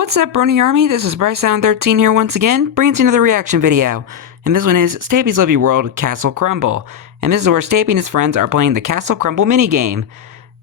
What's up, Brony Army? This is BryceAllen13 here once again, bringing you another reaction video. And this one is Stampy's Lovely World Castle Crumble. And this is where Stampy and his friends are playing the Castle Crumble minigame.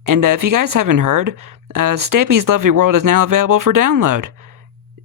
And if you guys haven't heard, Stampy's Lovely World is now available for download.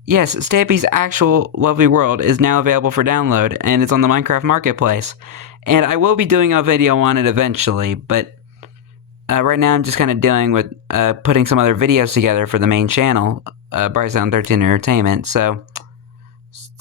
Yes, Stampy's actual Lovely World is now available for download, and it's on the Minecraft Marketplace. And I will be doing a video on it eventually, but right now I'm just kind of dealing with putting some other videos together for the main channel, BryceAllen13 Entertainment. So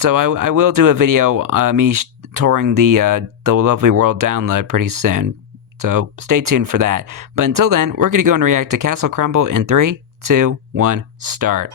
I will do a video me touring the Lovely World download pretty soon. So stay tuned for that. But until then, we're gonna go and react to Castle Crumble in 3, 2, 1, start.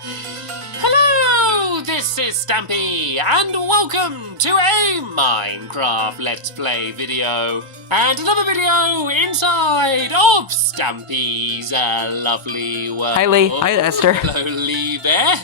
This is Stampy, and welcome to a Minecraft Let's Play video, and another video inside of Stampy's Lovely World. Hi Lee, hi Esther. Hello Lee Bear.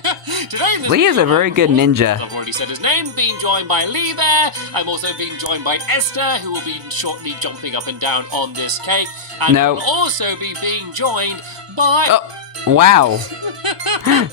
Today in this Lee is a very good ninja. I've already said his name, being joined by Lee Bear. I'm also being joined by Esther, who will be shortly jumping up and down on this cake, and will also be being joined by... Wow.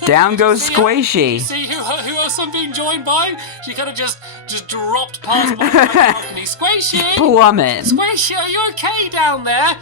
Down goes Squishy. See who else I'm being joined by? She kind of just dropped past my balcony. Squishy! Plummet. Squishy, are you okay down there?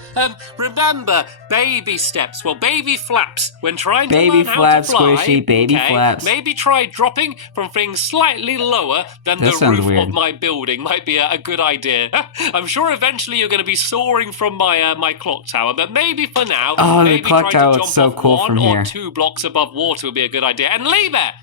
Remember, baby steps, well, baby flaps. When trying to learn how to fly, Squishy, baby flaps. Maybe try dropping from things slightly lower than the roof of my building. Might be a good idea. I'm sure eventually you're going to be soaring from my clock tower, but maybe for now, the clock tower looks so cool from here. 1 or 2 blocks above water would be a good idea. And Lee Bear,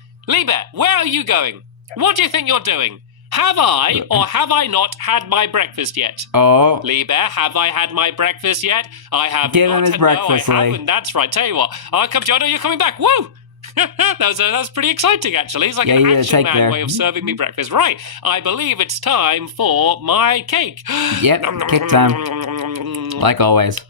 where are you going? What do you think you're doing? Have I or have I not had my breakfast yet? Oh. Lee Bear, have I had my breakfast yet? I have Give not. Him his breakfast, no, I haven't. That's right. Tell you what, I'll come to you. I know you're coming back. Woo! that was pretty exciting, actually. It's like an action man way of serving me breakfast. Right, I believe it's time for my cake. Yep, cake time. Like always.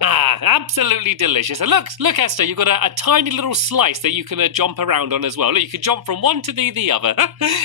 Absolutely delicious. And look, Esther, you've got a tiny little slice that you can jump around on as well. Look, you can jump from one to the other.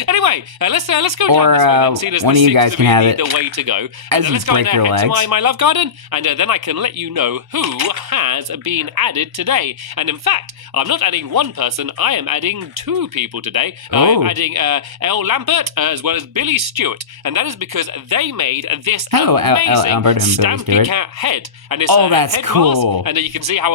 Anyway, let's go down this way. Then, one of you guys can have it. The way to go. As you let's go break your legs. to my love garden, and then I can let you know who has been added today. And in fact, I'm not adding one person. I am adding 2 people today. I'm adding Elle Lambert as well as Billy Stewart, and that is because they made this amazing Stampy cat head. And it's that's head cool. mask, and you can see how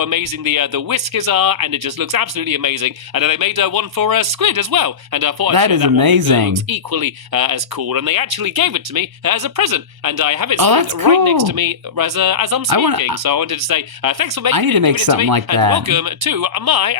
amazing the whiskers are, and it just looks absolutely amazing. And then they made one for Squid as well, and I thought that is amazing. Looks equally as cool, and they actually gave it to me as a present, and I have it right next to me as I'm speaking. So I wanted to say thanks for making it to me, like that. And welcome to my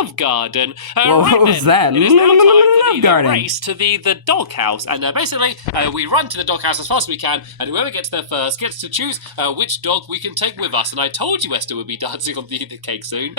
love garden. What was that? It is now time for the race to the doghouse, and basically we run to the doghouse as fast as we can, and whoever gets there first gets to choose which dog we can take with us. And I told you Esther would be dancing on the cake soon.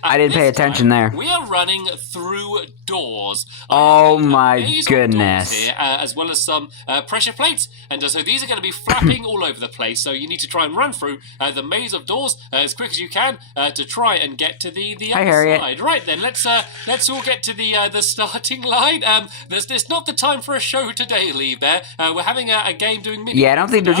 I didn't pay attention there. We are running through doors. Oh my goodness. Here, as well as some pressure plates, and so these are going to be flapping all over the place, so you need to try and run through the maze of doors as quick as you can to try and get to the other side. Right then, let's all get to the starting line. There's not the time for a show today, Lee Bear. We're having a game doing mini. Yeah, I don't think there's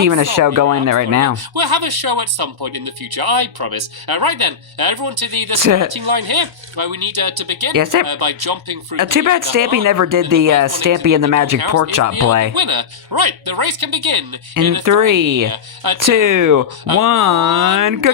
even a show going there right now. We'll have a show at some point in the future, I promise. Right then, everyone to the starting line here. We need to begin by jumping through. Too bad Stampy never did the Stampy and the Magic Pork Chop play. Winner. Right, the race can begin in 3, 2, 1, go!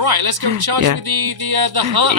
Right, let's go and charge with the heart.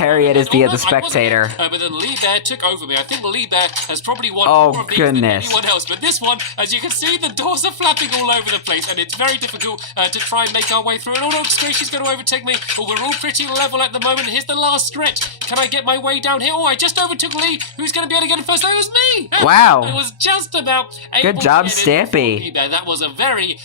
Harriet is the spectator. But then Lee Bear took over me. I think Lee Bear has probably won more of these than anyone else. But this one, as you can see, the doors are flapping all over the place, and it's very difficult to try and make our way through. And no, Squishy's going to overtake me. But we're all pretty level at the moment. Here's the last stretch. Can I get my way down here? Oh, I just overtook Lee. Who's going to be able to get him first? That was me. Wow. It was just about good job, Stampy. That was a very,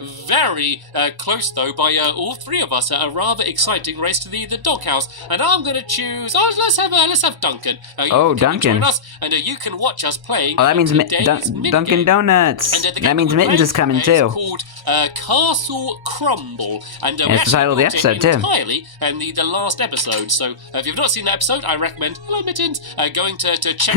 very close, though, by all 3 of us. A rather exciting race to the doghouse. And I'm going to choose... Oh, let's have Duncan. Duncan. Join us, and you can watch us playing. Oh, that means Dunkin' Donuts. That means Mittens is coming too. Called Castle Crumble. And it's the title of the episode, too. Entirely in the last episode. So if you've not seen that episode, I recommend, hello Mittens, going to check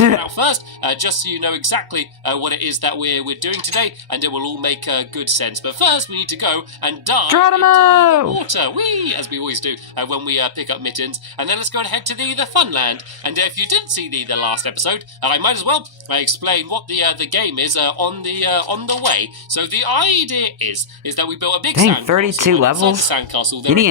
it out first, just so you know exactly what it is that we're doing today, and it will all make good sense. But first, we need to go and dive into the water, as we always do when we pick up Mittens. And then let's go and head to the Funland. And if you didn't see the last episode, I might as well explain what the game is on the way. So the idea is that we built a big sandcastle. 32 levels? Sandcastle, you need to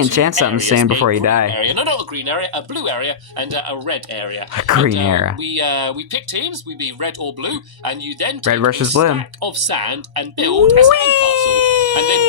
enchant something soon before you die. Area. No, not a green area, a blue area, and a red area. A green area. We pick teams, we be red or blue, and you then take red versus a blue stack of sand and build a sandcastle. And then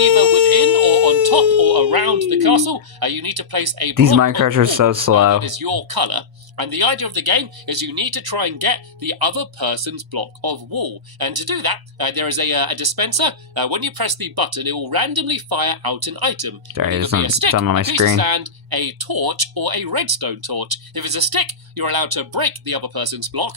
either within or on top or around the castle, you need to place a block. These Minecrafters are so slow. That is your colour. And the idea of the game is you need to try and get the other person's block of wall. And to do that, there is a dispenser. When you press the button, it will randomly fire out an item. Sorry, it could be a stick, on my a piece screen. of sand, a torch, or a redstone torch. If it's a stick, you're allowed to break the other person's block.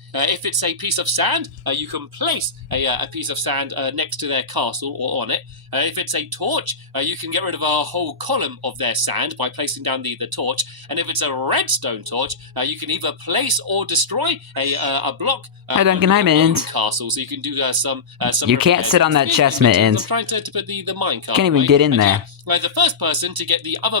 If it's a piece of sand, you can place a piece of sand next to their castle or on it. If it's a torch, you can get rid of a whole column of their sand by placing down the torch. And if it's a redstone torch, you can either place or destroy a block Hi, Duncan. Hi, Mittens. castle. So you can do some you can't sit on that chest, Mittens. I'm trying to put the minecart. Can't even get in there. The first person to get the other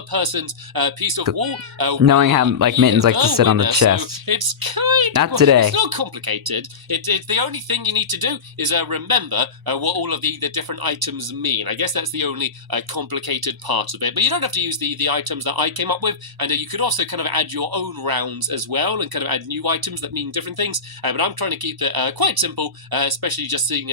person's piece of wall, knowing how Mittens likes to sit on the chest. So it's kind not today. It's not complicated. It's the only thing you need to do is remember what all of the different items mean. I guess that's the only complicated part of it. But you don't have to use the items that I came up with, and you could also kind of add your own rounds as well, and kind of add new items that mean different things. But I'm trying to keep it quite simple, especially just seeing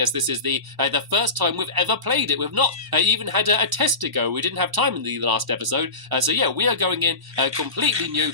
as this is the first time we've ever played it. We've not even had a test to go. We didn't have time in the last episode. So yeah, we are going in completely new.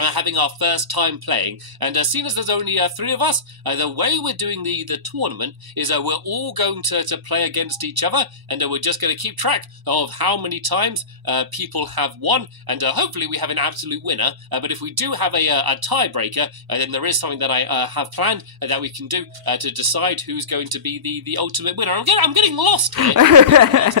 Having our first time playing, and seeing as there's only 3 of us, the way we're doing the tournament is we're all going to play against each other, and we're just going to keep track of how many times people have won, and hopefully we have an absolute winner. But if we do have a tiebreaker, then there is something that I have planned that we can do to decide who's going to be the ultimate winner. I'm getting lost here. Lost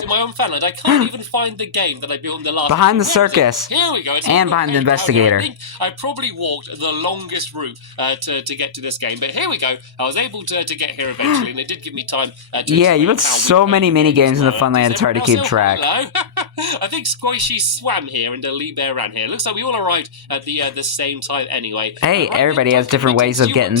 in my own fanland. I can't even find the game that I built in the last. Behind the circus. Here we go. It's and behind the investigator. I probably walked the longest route to get to this game, but here we go. I was able to get here eventually, and it did give me time to yeah, you put so many mini games in the Funland, it's hard to keep track. I think Squishy swam here and Lee Bear ran here. Looks like we all arrived at the same time anyway. Hey, everybody has different ways of getting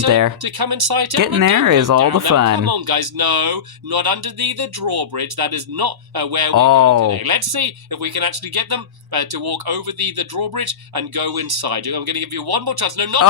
there. To come inside, getting there is all the fun. Come on, guys. No, not under the drawbridge. That is not where we're going today. Let's see if we can actually get them to walk over the drawbridge and go inside. I'm going to give you one more chance. No, not.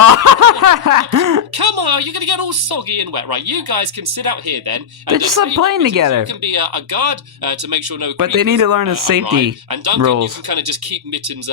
Come on, you're going to get all soggy and wet. Right, you guys can sit out here then. They're just like playing together. You can be a guard to make sure no. But they need to learn the safety and Duncan, rules. You can kind of just keep Mittens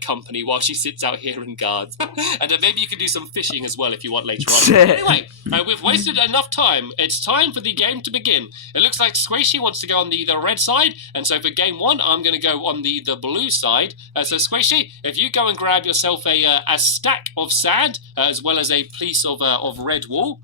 company while she sits out here and guards. And maybe you can do some fishing as well if you want later on. Anyway, we've wasted enough time. It's time for the game to begin. It looks like Squishy wants to go on the red side, and so for game 1, I'm going to go on the blue side. So Squishy, if you go and grab yourself a stack of sand as well as a piece of red wool.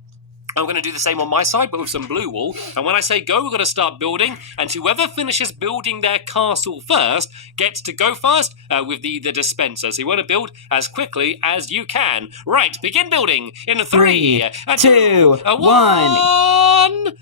I'm going to do the same on my side, but with some blue wool. And when I say go, we're going to start building. And whoever finishes building their castle first gets to go first with the dispenser. So you want to build as quickly as you can. Right, begin building in 3, 2, 1...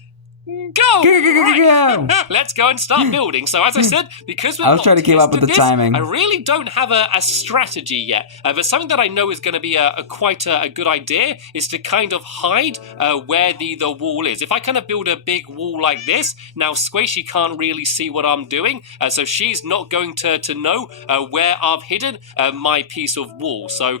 Go! Go! Let's go and start building. So as I said, because I was trying to keep up with the timing. I really don't have a strategy yet. But something that I know is going to be quite a good idea is to kind of hide where the wall is. If I kind of build a big wall like this, now Squishy can't really see what I'm doing. So she's not going to know where I've hidden my piece of wall. So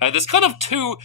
there's kind of 2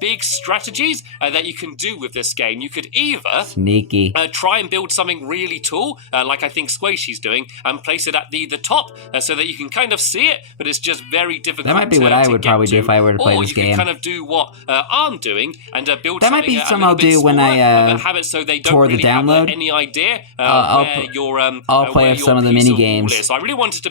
big strategies that you can do with this game. You could either sneaky try and build something really tall, like I think Squishy's doing, and place it at the top so that you can kind of see it, but it's just very difficult. That might be what I would probably do if I were to play this game. Or you can kind of do what I'm doing and build that something might be something I'll do when I have it so they don't really have any idea where your I'll play with some of the mini games. So I really wanted to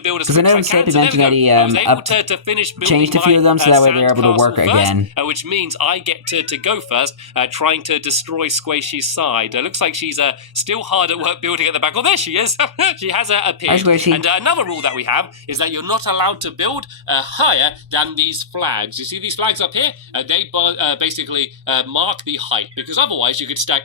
build because I know Stampy mentioned that he changed a few of them so that way they're able to work again. Which means I get to go first, trying to destroy Squishy's side. It looks like she's still hard at work building at the back. Oh, there she is. She has appeared. And another rule that we have is that you're not allowed to build higher than these flags. You see these flags up here? They basically mark the height, because otherwise you could stack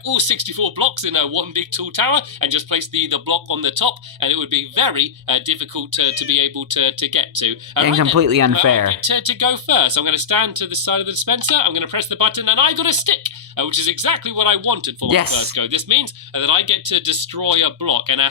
all 64 blocks in one big tall tower and just place the block on the top, and it would be very difficult to be able to get to. And completely unfair. I get to go first. I'm going to stand to the side of the dispenser. I'm going to press the button, and I got a stick, which is exactly what I wanted for my first go. This means that I get to destroy a block, and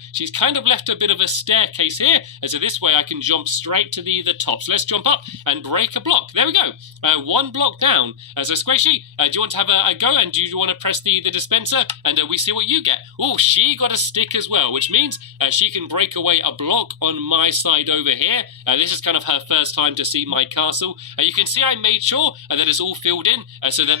she's kind of left a bit of a staircase here, and so this way I can jump straight to the top. So let's jump up and break a block. There we go. One block down. So Squishy, do you want to have a go, and do you want to press the dispenser, and we see what you get? Oh, she got a stick as well, which means she can break away a block on my side over here. This is kind of her first time to see my castle. You can see I made sure that it's all filled in, so that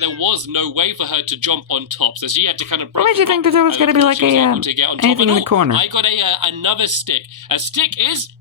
there was no way for her to jump on top. So she had to kind of break. What made you think that there was going to be like anything in the corner? I got another stick. A stick is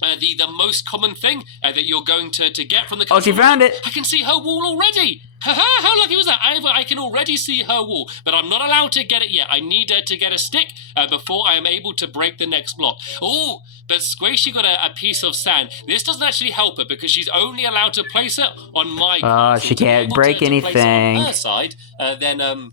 the most common thing that you're going to get from the castle. Oh, she found it. I can see her wall already. How lucky was that? I can already see her wall, but I'm not allowed to get it yet. I need to get a stick before I am able to break the next block. Oh, but Squishy got a piece of sand. This doesn't actually help her, because she's only allowed to place it on my castle. Oh, she can't break anything. On her side, then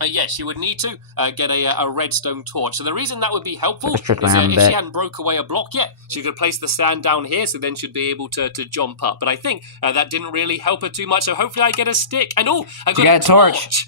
yes, she would need to get a redstone torch. So the reason that would be helpful is if she hadn't broke away a block yet, she could place the sand down here, so then she'd be able to jump up. But I think that didn't really help her too much, so hopefully I get a stick. And I got a torch.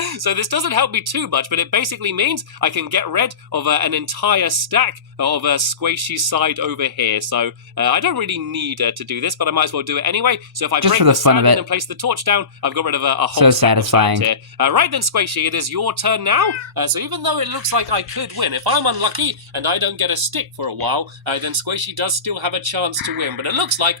So this doesn't help me too much, but it basically means I can get rid of an entire stack of Squishy's side over here. So I don't really need to do this, but I might as well do it anyway. So if I break the sand and place the torch down, I've got rid of a whole stack of sand here. Right then, Squishy, it is your turn now. So even though it looks like I could win, if I'm unlucky and I don't get a stick for a while, then Squishy does still have a chance to win. But it looks like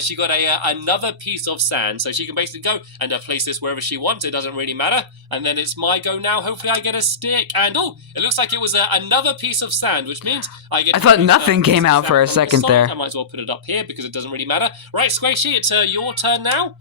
she got another piece of sand, so she can basically go and place this wherever she wants. It doesn't really matter. And then it's my go now. Hopefully I get a stick. And it looks like it was another piece of sand, which means I get. I thought nothing came out for a second there. I might as well put it up here because it doesn't really matter. Right, Squishy, it's your turn now.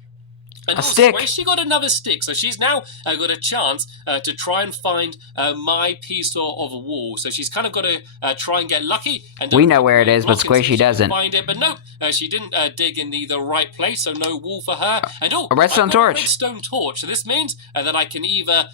And a stick. She got another stick, so she's now got a chance to try and find my piece of wall. So she's kind of got to try and get lucky. And we know where it is, but Squishy doesn't. Find it, but no, she didn't dig in the right place, so no wall for her. And a redstone torch. A redstone torch. So this means that I can either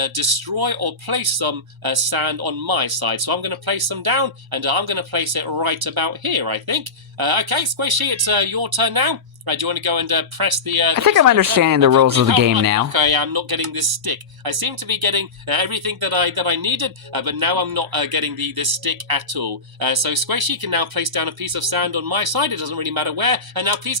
destroy or place some sand on my side. So I'm going to place some down, and I'm going to place it right about here, I think. Okay, Squishy, it's your turn now. Do you want to go and press the... I think I'm understanding the rules of the game now. Okay, I'm not getting this stick. I seem to be getting everything that I needed, but now I'm not getting this stick at all. So Squishy can now place down a piece of sand on my side. It doesn't really matter where. And now please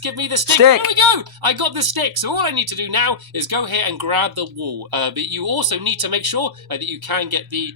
give me the stick. There we go. I got the stick. So all I need to do now is go here and grab the wall. But you also need to make sure that you can get the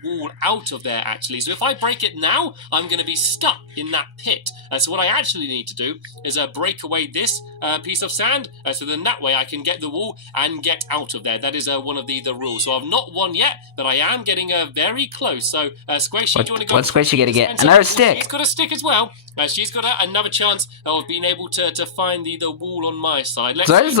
wall out of there, actually. So if I break it now, I'm going to be stuck in that pit. So what I actually need to do is break away this piece of sand, so then that way I can get the wall and get out of there. That is one of the rules. So I've not won yet, but I am getting very close. So Squishy, do you want to go? What's Squishy going to get? Another stick. She's got a stick as well. She's got another chance of being able to find the wall on my side. So that is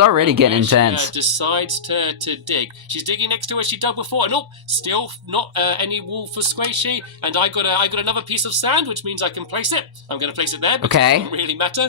already getting intense. She decides to dig. She's digging next to where she dug before, and still not any wall for Squishy. And I got another piece of sand, which means I can place it. I'm going to place it there. Okay. It doesn't really matter.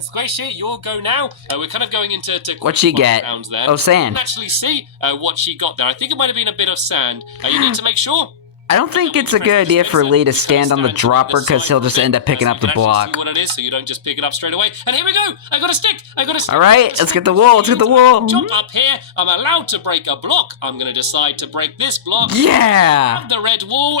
Squishy, your go now. We're kind of going into what she get? There. Oh, sand. You can actually see what she got there. I think it might have been a bit of sand. You need to make sure. I don't think it's a good idea for Lee to stand on the dropper because he'll just end up picking up the block. See what it is, so you don't just pick it up straight away. And here we go. I got a stick. All right, let's get the wall. Let's get the wall. Jump up here. I'm allowed to break a block. I'm going to decide to break this block. Yeah. I have the red wall,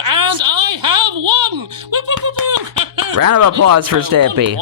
and I have won. Round of applause for Stampy.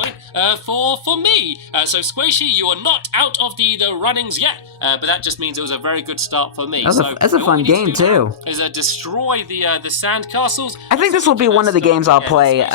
For me. So Squishy, you are not out of the runnings yet, but that just means it was a very good start for me. That's a fun game too. Is destroy the sand castles. I think this will be one of the games I'll play when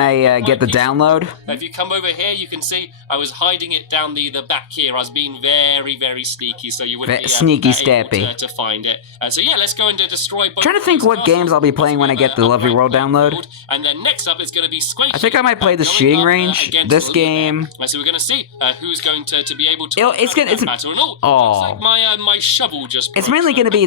I get the download. If you come over here, you can see I was hiding it down the back here. I was being very, very sneaky, so you wouldn't be sneaky able to find it. So yeah, let's go and destroy both. Trying to think what games I'll be playing when I get the Lovely World download. And then next up is going to be Squishy. I think I might play the shooting range. This game. So we're going to see who's going to be able to. It's battle and all. Oh. Looks like my shovel just. It's mainly going to be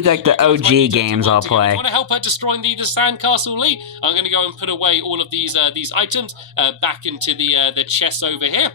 like the OG games I'll play. If you want to help her destroying the sandcastle, Lee, I'm going to go and put away all of these items back into the chest over here.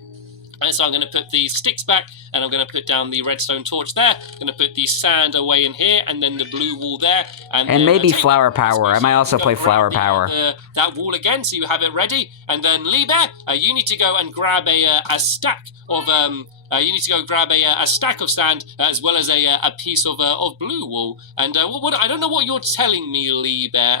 And so I'm going to put the sticks back, and I'm going to put down the redstone torch there. I'm going to put the sand away in here, and then the blue wall there. And maybe flower power. I might also play flower power. That wall again, so you have it ready. And then Lee Bear, you need to go and grab a stack of you need to go grab a stack of sand as well as a piece of blue wool. And I don't know what you're telling me, Lee Bear.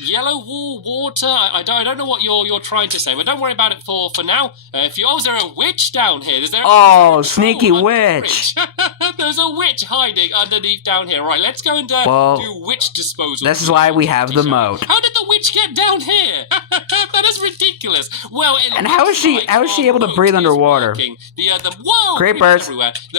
Yellow wool, water. I don't know what you're trying to say, but don't worry about it for now. Is there a witch down here? Sneaky witch! There's a witch hiding underneath down here. Right, let's go and do witch disposal. This is why we have the moat. How did the witch get down here? That is ridiculous. Well, and how is she able to breathe underwater? Whoa, creepers!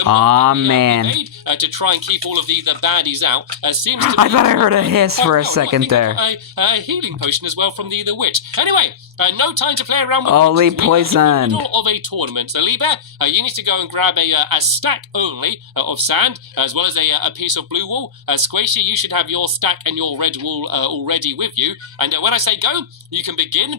Aw, man. To try and keep all of the baddies out. Seems to be I thought I heard a hiss for a second there. A healing potion as well from the witch. Anyway, no time to play around with Holy poison. In the middle of a tournament. So, Lee Bear, you need to go and grab a stack only of sand, as well as a piece of blue wool. Squishy, you should have your stack and your red wool already with you. And when I say go, you can begin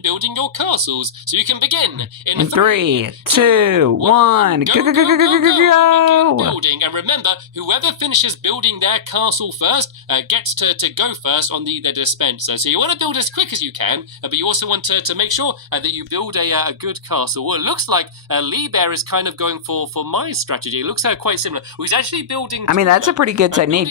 building your castles. So you can begin in 3, 2, 1. Go! Begin building. And remember, whoever finishes building their castle first gets to go first on the dispenser. So you want to build as quick as you can, but you also want to make sure that you build a good castle. Well, it looks like Lee Bear is kind of going for my strategy. It looks quite similar. He's actually building. I mean, that's a pretty good technique.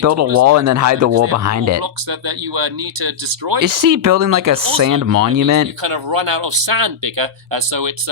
Build a wall and then hide the wall behind it. Blocks that you need to destroy. Is he building like a sand monument? You kind of run out of sand bigger, so it's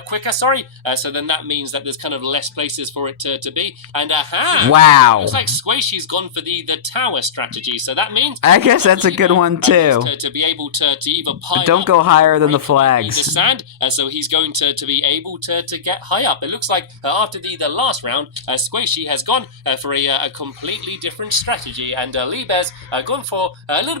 quicker. Sorry. So then that means that there's kind of less places for it to be. And wow. Looks like Squishy's gone for the tower strategy. So that means I guess that's a good one too. To be able to either pile but don't go higher than the flags. The sand, so he's going to be able to get high up. It looks like after the last round, Squishy has gone for a completely different strategy, and Lee Bear's gone for a little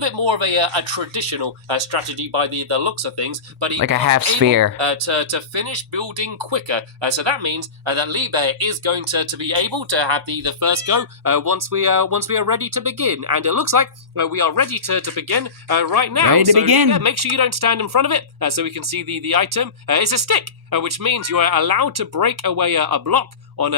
bit more of a traditional strategy by the looks of things. But he like a half sphere to finish building quicker. So that means that Lee Bear is going to be able to have the first go once we are ready to begin. And it looks like we are ready to begin right now. Ready to begin. Yeah, make sure you don't stand in front of it so we can see the item. It's a stick, which means you are allowed to break away a block on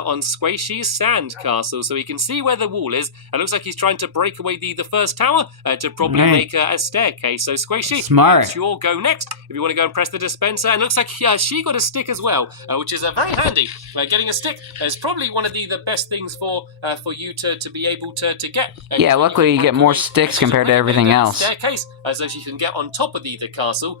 Squishy's sand castle, so he can see where the wall is. It looks like he's trying to break away the first tower to probably make a staircase. So Squishy, it's your go next. If you want to go and press the dispenser, and it looks like she got a stick as well, which is very handy. Getting a stick is probably one of the best things for you to be able to get. Yeah, luckily you get more sticks compared to everything else. Staircase, so she can get on top of the castle,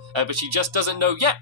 but she just doesn't know yet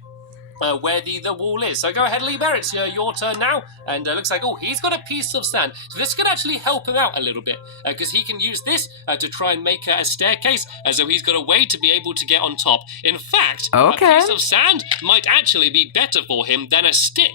where the wall is. So go ahead, Lee Bear, it's your turn now. And looks like, he's got a piece of sand. So this could actually help him out a little bit, because he can use this to try and make a staircase, so he's got a way to be able to get on top. In fact, a piece of sand might actually be better for him than a stick.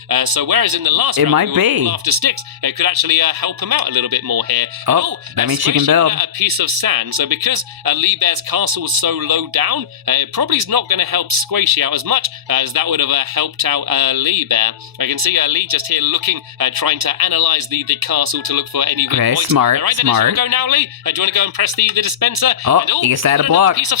So whereas in the last round, might be after sticks, it could actually help him out a little bit more here. That means she can build a piece of sand. So because Lee Bear's castle is so low down, it probably is not going to help Squishy out as much as that would have helped out Lee Bear. I can see Lee just here looking, trying to analyze the castle to look for any weak points. Smart, right, smart. Then go now, Lee. Do you want to go and press the dispenser? He gets to add a block. Piece of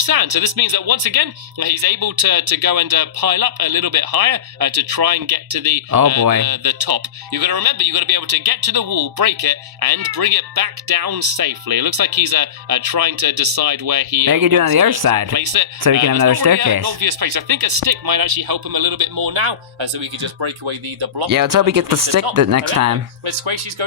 sand. So this means that once again, he's able to go and pile up a little bit higher to try and get to the the top. You've got to remember, you've got to be able to get to the wall, break it, and bring it back down safely. It looks like he's trying to decide where he can do it on the other side, place it. so we can have another staircase. Really an obvious place. I think a stick might actually help him a little bit more now, so we could just break away the block. Yeah, let's hope he gets the stick the next time. Let's Squishy's go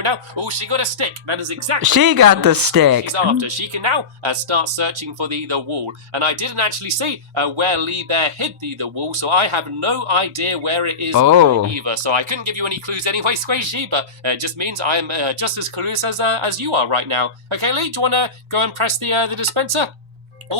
now. She got a stick. That is exactly. She got the stick. She's after. She can now start searching for the wall. And I didn't actually see where Lee Bear hid the wall, so I have no idea where it is either. So I couldn't give you any clues anyway, Squishy, but it just means I'm just as clueless as you are right now. Okay, Lee, do you want to go and press the dispenser?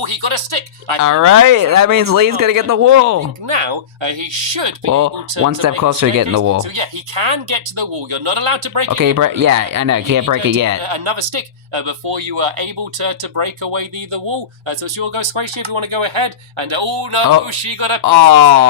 He got a stick. All right, that means Lee's gonna get the wool. I think now he should be able to. One step closer to getting the wool. So yeah, he can get to the wall. You're not allowed to break it. Okay, yeah, I know. Can't break it yet. Another stick before you are able to break away the wall. So it's your go, Squishy, if you want to go ahead. And oh no, she got a piece of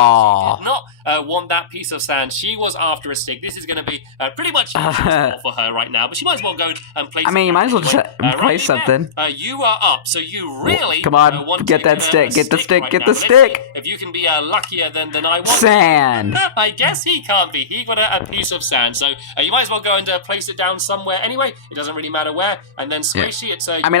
sand. She did not want that piece of sand. She was after a stick. This is going to be pretty much for her right now, but she might as well go and place. I mean, you might as well just place something. You are up, so you really come on, want get that stick. Get the stick. Get the stick. If you can be luckier than I was. Sand. I guess he can't be. He got a piece of sand, so you might as well go and place it down somewhere anyway. It doesn't really matter where. And then Squishy, it's I mean,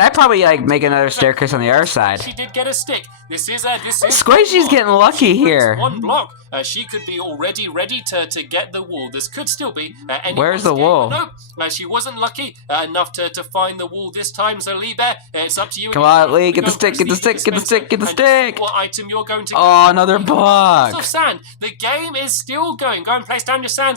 I'd probably like make another staircase on the other side. She did get a stick. This is Squishy's getting lucky here. One block. She could be already ready to get the wall. This could still be. Where's the wall? No, she wasn't lucky enough to find the wall this time. So Lee Bear, it's up to you. Come on, Lee, get the stick, get the stick, get the stick, get the stick. What item you're going to? Oh, another block. Of sand. The game is still going. Go and place down your sand,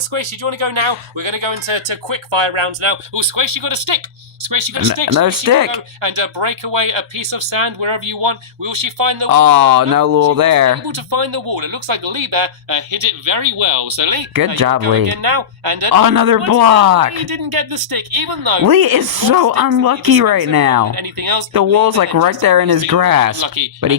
Squishy. Do you want to go now? We're going to go into quick fire rounds now. Oh, Squishy got a stick. Squishy got a stick. Another stick. Go and break away a piece of sand wherever you want. Will she find the wall? Oh, no wall there. Able to find the wall. It looks like Lee Bear hit it very well. So Lee, good job, Lee. Again now. And another block. Lee didn't get the stick, even though Lee is so unlucky right now. Anything else? The wall's like right there in his grasp, but he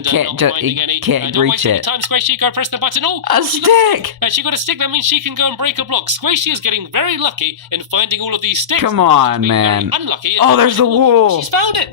can't reach it. Time, Squishy, go press the button. Oh, a stick. She got a stick. That means she can go and break a block. Squishy is getting very lucky in finding all of these sticks. Come on, man. Unlucky. Oh, there's the wall. She's found it.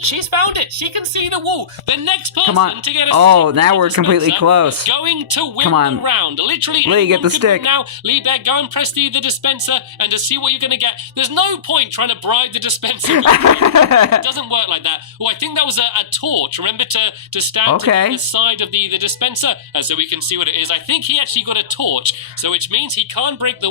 She's found it. She can see the wall. The next person to get a stick now we're completely close. Going to win the round. Literally, Lee, get the stick. Now, Lee Bear, go and press the dispenser and to see what you're going to get. There's no point trying to bribe the dispenser. It doesn't work like that. Oh, I think that was a torch. Remember to stand to the side of the dispenser so we can see what it is. I think he actually got a torch, so which means he can't break the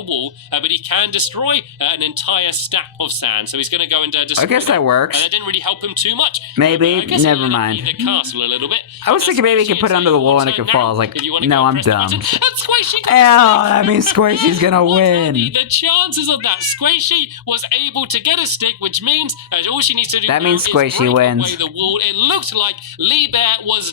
wall, but he can destroy an entire stack of sand. So he's going to go and destroy. I guess that works. And that didn't really help him too much. Maybe. Never mind. The castle a little bit. I was thinking maybe he could put it under the wall and it could fall. I was like, no, I'm dumb. Squishy, that means Squishy's gonna win. The chances of that. Squishy was able to get a stick, which means all she needs to do that means is Squishy break wins. away the wall. It looked like Lee Bear was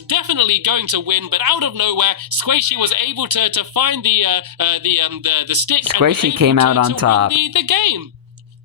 definitely going to win, but out of nowhere, Squishy was able to find the stick. Squishy came out on top. The game.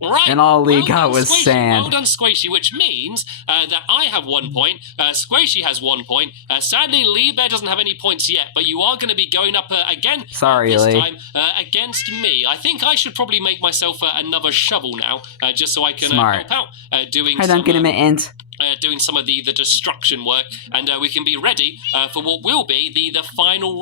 Right. And all Lee got was sand. Well done, Squishy, which means that I have 1 point. Squishy has 1 point. Sadly, Lee Bear doesn't have any points yet, but you are going to be going up again. Sorry, this Lee. time against me. I think I should probably make myself another shovel now, just so I can help out doing. I don't get a mittens. Doing some of the destruction work, and we can be ready for what will be the final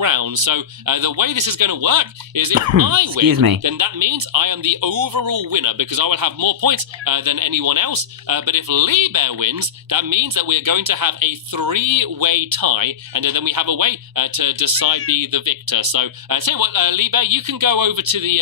round. So the way this is going to work is if I win, then that means I am the overall winner because I will have more points than anyone else. But if Lee Bear wins, that means that we're going to have a 3-way tie, and then we have a way to decide the victor. So tell you what, Lee Bear, you can go over to the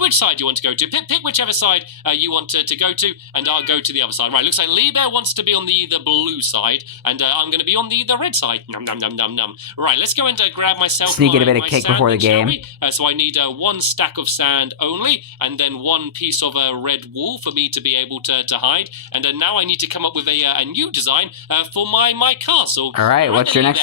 which side do you want to go to? Pick whichever side you want to go to, and I'll go to the other side. Right, looks like Lee Bear wants to be on the blue side, and I'm going to be on the red side. Num num num num num. Right, let's go and grab myself. Sneaking a bit of cake before the game. So I need 1 stack of sand only, and then 1 piece of red wool for me to be able to hide. And now I need to come up with a new design for my castle. All right, what's your next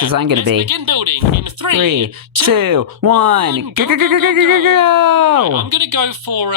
design going to be? Let's begin building in 3, 2, 1. Go go go go go go go! I'm going to go for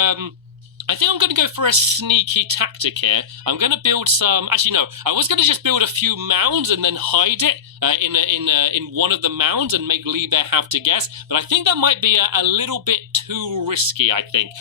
I think I'm going to go for a sneaky tactic here. I'm going to build some. Actually, no. I was going to just build a few mounds and then hide it in one of the mounds and make Lee Bear have to guess. But I think that might be a little bit too risky. I think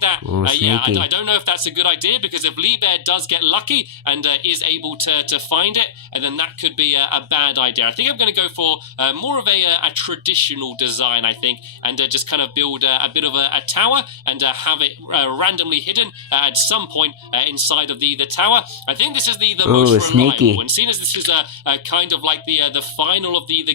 that I don't know if that's a good idea because if Lee Bear does get lucky and is able to find it, and then that could be a bad idea. I think I'm going to go for more of a traditional design. I think, and just kind of build a bit of a tower and have it randomly hidden at some point inside of the tower. I think this is the most reliable. And seeing as this is a kind of like the final of the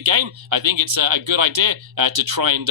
game, I think it's a good idea to try and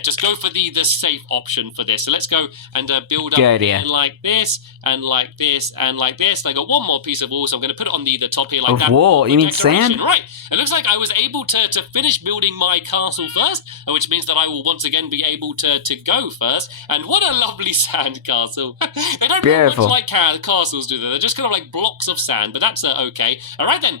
just go for the safe option for this. So let's go and build up like this and like this and like this. And I got 1 more piece of wool, so I'm going to put it on the top here like that. Wool? You mean sand? Right. It looks like I was able to finish building my castle first, which means that I will once again be able to go first. And what a lovely sand castle. They don't really much like castles, do they? They're just kind of like blocks of sand, but that's okay. All right then,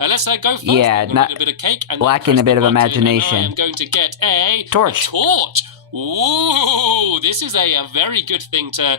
let's go first. Yeah, not a bit of cake and lacking a bit of imagination. I am going to get a torch. Ooh, this is a very good thing to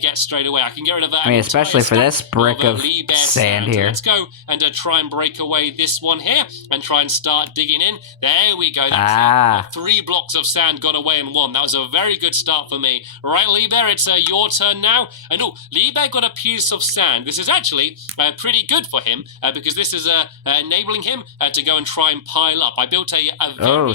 get straight away. I can get rid of that. I mean, especially for this brick of sand here. Let's go and try and break away this one here and try and start digging in. There we go. That's 3 blocks of sand got away in 1. That was a very good start for me. Right, Liebherr, it's your turn now. And Liebherr got a piece of sand. This is actually pretty good for him because this is enabling him to go and try and pile up. I built a very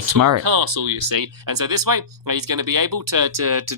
tall castle, you see, and so this way he's going to be able to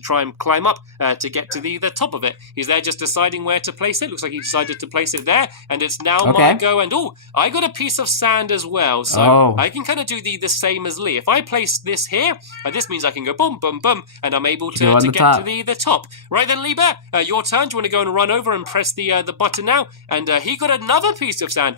try and climb up to get to the top of it. He's there just deciding where to place it. Looks like he decided to place it there, and it's now my go. And I got a piece of sand as well, so I can kind of do the same as Lee. If I place this here, this means I can go boom, boom, boom, and I'm able to get to the top. Right then, Liebherr, your turn. Do you want to go and run over and press the button now? And he got another piece of sand.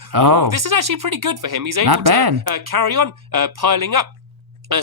This is actually pretty good for him. He's able to carry on piling up.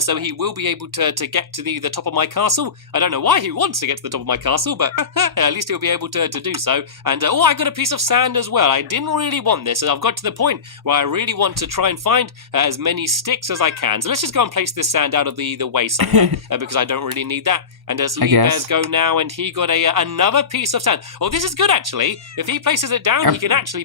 So he will be able to get to the top of my castle. I don't know why he wants to get to the top of my castle, but at least he'll be able to do so. And I got a piece of sand as well. I didn't really want this, and I've got to the point where I really want to try and find as many sticks as I can. So let's just go and place this sand out of the way somewhere, because I don't really need that. And as Liebherr's go now, and he got another piece of sand. Oh, this is good, actually. If he places it down, he can actually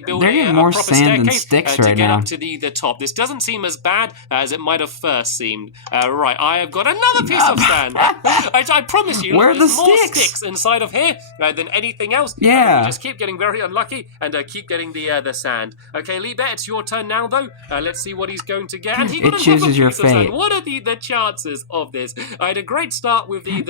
build a proper staircase to get up to the top. This doesn't seem as bad as it might have first seemed. Right, I have got another piece of sand. I promise you, there's more sticks inside of here than anything else. Yeah. You just keep getting very unlucky and keep getting the sand. Okay, Liebherr, it's your turn now, though. Let's see what he's going to get. And he got another piece of sand. What are the chances of this? I had a great start with the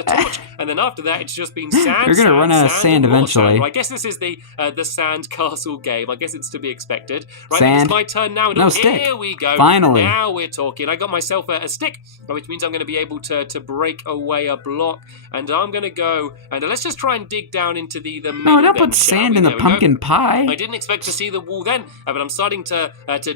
torch, and then after that, it's just been sand. You're going to run out of sand eventually. I guess this is the sand castle game. I guess it's to be expected. Right, it's my turn now. And here we go. Finally. Now we're talking. I got myself a stick, which means I'm going to be able to break away a block, and I'm going to go and let's just try and dig down into the middle. No, don't put sand in the pumpkin pie. I didn't expect to see the wall then, but I'm starting to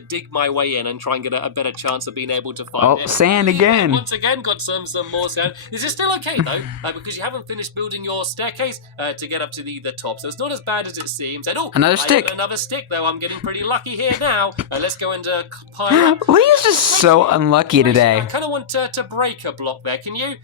dig my way in and try and get a better chance of being able to find it. Sand again. Once again, got some more sand. This is still okay though, because you haven't finished building your staircase to get up to the top, so it's not as bad as it seems. And another stick. I got another stick though. I'm getting pretty lucky here now. Let's go and pile up. Lee's just so unlucky today. I kind of want to break a block there. Can you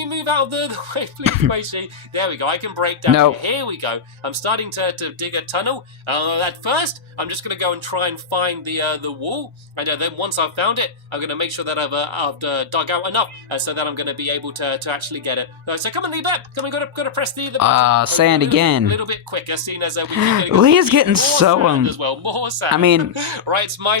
move out of the way, please, Gracie? There we go. I can break down. Here we go. I'm starting to dig a tunnel. At first, I'm just going to go and try and find the wall, and then once I've found it, I'm going to make sure that I've dug out enough so that I'm going to be able to actually get it. So come on, Liebherr. Come on, got to press the button. Sand again. A little bit quicker, seeing as we keep getting Lee is getting so as well. More sand. I mean, right, it's my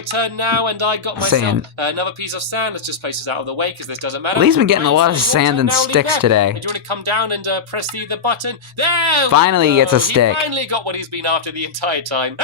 turn now, and I got myself another piece of sand. Let's just place this out of the way because this doesn't matter. Lee's been getting a lot of sand and sticks today. Do you want to come down and press the button? There. Finally, he gets a stick. He finally got what he's been after the entire time.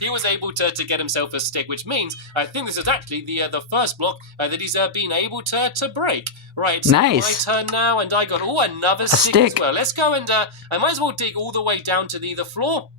He was able to get himself a stick, which means I think this is actually the first block that he's been able to break. Right, so nice. My turn now, and I got another stick as well. Let's go and I might as well dig all the way down to the floor.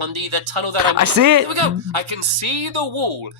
On the tunnel that I see it. There we go. I can see the wall.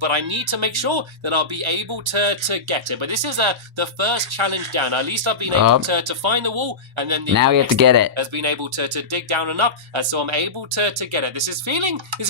But I need to make sure that I'll be able to get it. But this is the first challenge down. At least I've been able to find the wall, and then now you have to get it. Has been able to dig down enough, so I'm able to get it. This is feeling pretty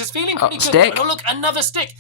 good. Stick. Oh, look, another stick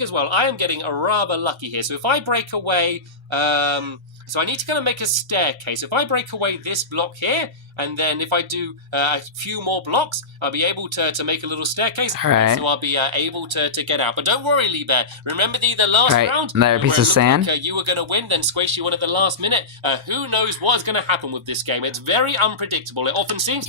as well. I am getting rather lucky here. So if I break away, so I need to kind of make a staircase. If I break away this block here, and then if I do a few more blocks, I'll be able to make a little staircase. All right. So I'll be able to get out. But don't worry, Liebherr. Remember the last round? Another piece of sand. Like, you were going to win, then Squishy won at the last minute. Who knows what is going to happen with this game? It's very unpredictable. It often seems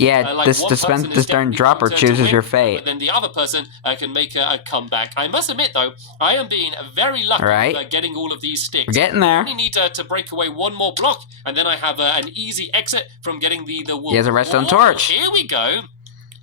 like this darn dropper chooses your fate. But then the other person can make a comeback. I must admit, though, I am being very lucky with getting all of these sticks. We're getting there. I only need to break away one more block, and then I have an easy exit from getting the wall. He has a redstone torch. Here we go.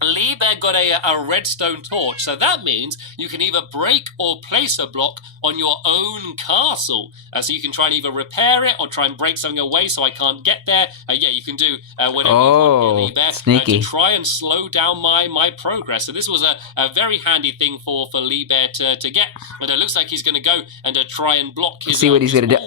Liebherr got a redstone torch, so that means you can either break or place a block on your own castle. So you can try and either repair it or try and break something away so I can't get there. You can do whatever you want here, Liebherr, sneaky. to try and slow down my progress. So this was a very handy thing for Liebherr to get. And it looks like he's going to go and try and block his see what he's going to do.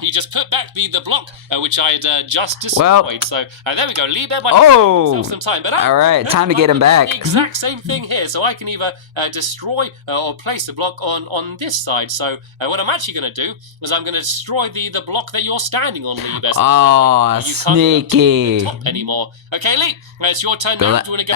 He just put back the block, which I had just destroyed. So there we go. Liebherr might have himself some time. But right, time to get him back. The exact same thing here. So I can either destroy or place a block on this side. So what I'm actually going to do is I'm going to destroy the block that you're standing on, Lee. Oh, sneaky. You can't top anymore. Okay, Lee, it's your turn now. Do you want to go?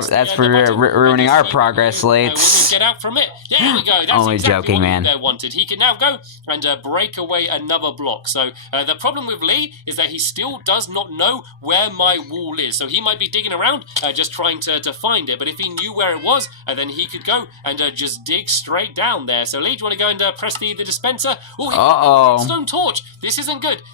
That's for ruining our progress, Lee. Get out from it. Yeah, here we go. That's only exactly joking, what man. Wanted. He can now go and break away another block. So the problem with Lee is that he still does not know where my wall is. So he might be digging around, just trying to find it. But if he knew where it was, then he could go and just dig straight down there. So Lee, do you want to go and press the dispenser? Oh, stone torch. This isn't good.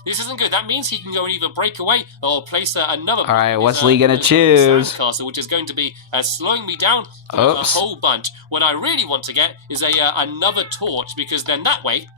This isn't good. That means he can go and either break away or place another. All right, what's Lee gonna choose? Castle, which is going to be slowing me down a whole bunch. What I really want to get is another torch, because then that way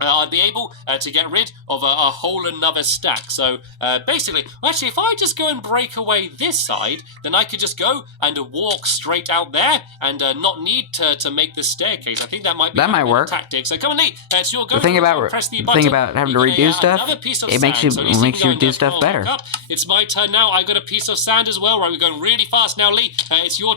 I'd be able to get rid of a whole another stack. So basically, actually, if I just go and break away this side, then I could just go and walk straight out there and not need to make the staircase. I think that might work. Tactic. So come on, Lee. It's your go. The thing about having to redo stuff, it makes you do stuff better. It's my turn now. I got a piece of sand as well. Right, we're going really fast now, Lee. It's your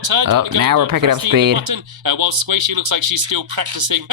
turn. Oh, now we're picking up speed. While Squishy looks like she's still practicing,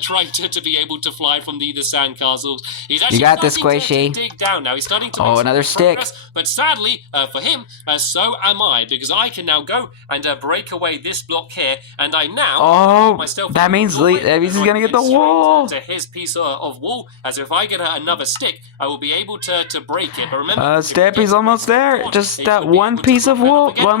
trying to be able to fly from the sand castles. He's actually starting to dig down now. He's starting to make another stick. Progress, but sadly for him, so am I, because I can now go and break away this block here, and I now that means he's gonna get the wall to his piece of wall. As if I get another stick, I will be able to break it. But remember, Stampy's almost there. Just that one piece of wool. One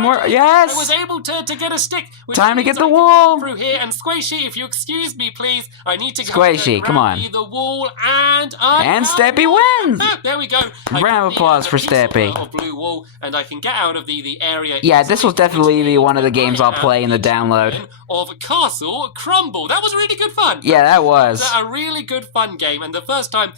more. Yes. I was able to get a stick. Time to get the wool through here. And Squishy, if you excuse me, please, I need to go. Squishy, come on. The wall and Stampy wins. There we go. Round of applause for Stampy. Of blue wool, and I can get out of the area. Yeah, this will definitely be one of the games I'll play in the download. Of Castle Crumble. That was really good fun. Yeah, that was a really good fun game, and the first time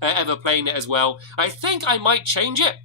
ever playing it as well. I think I might change it.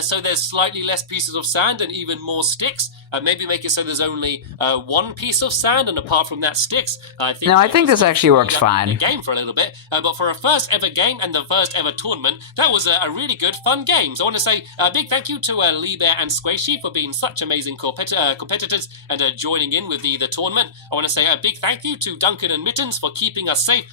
So there's slightly less pieces of sand and even more sticks. Maybe make it so there's only one piece of sand, and apart from that, sticks. I think this actually works fine. The game for a little bit, but for a first ever game and the first ever tournament, that was a really good, fun game. So I want to say a big thank you to Lee Bear and Squishy for being such amazing competitors and joining in with the tournament. I want to say a big thank you to Duncan and Mittens for keeping us safe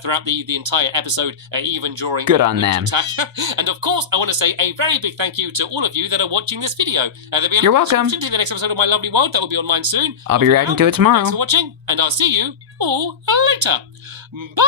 throughout the entire episode, even during good on them. Attack. And of course, I want to say a very big thank you to all of you that are watching this video. You're welcome. To the next episode of My Lovely World that will be online soon. I'll be reacting to it tomorrow. Thanks for watching, and I'll see you all later. Bye!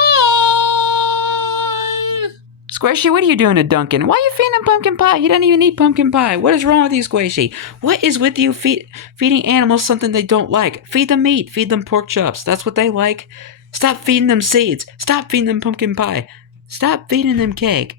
Squishy, what are you doing to Duncan? Why are you feeding him pumpkin pie? He doesn't even eat pumpkin pie. What is wrong with you, Squishy? What is with you feeding animals something they don't like? Feed them meat. Feed them pork chops. That's what they like. Stop feeding them seeds. Stop feeding them pumpkin pie. Stop feeding them cake.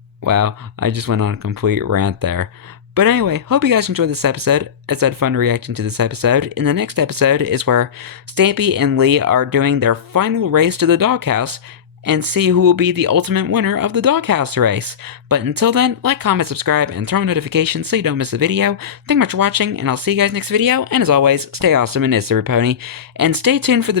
Wow, I just went on a complete rant there. But anyway, hope you guys enjoyed this episode. It's had fun reacting to this episode. In the next episode is where Stampy and Lee are doing their final race to the doghouse and see who will be the ultimate winner of the doghouse race. But until then, like, comment, subscribe, and turn on notifications so you don't miss a video. Thank you much for watching, and I'll see you guys next video. And as always, stay awesome and S7EP12. And stay tuned for the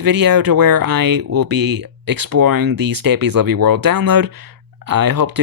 video to where I will be exploring the Stampy's Lovely World download. I hope to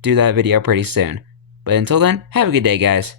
do that video pretty soon. But until then, have a good day, guys.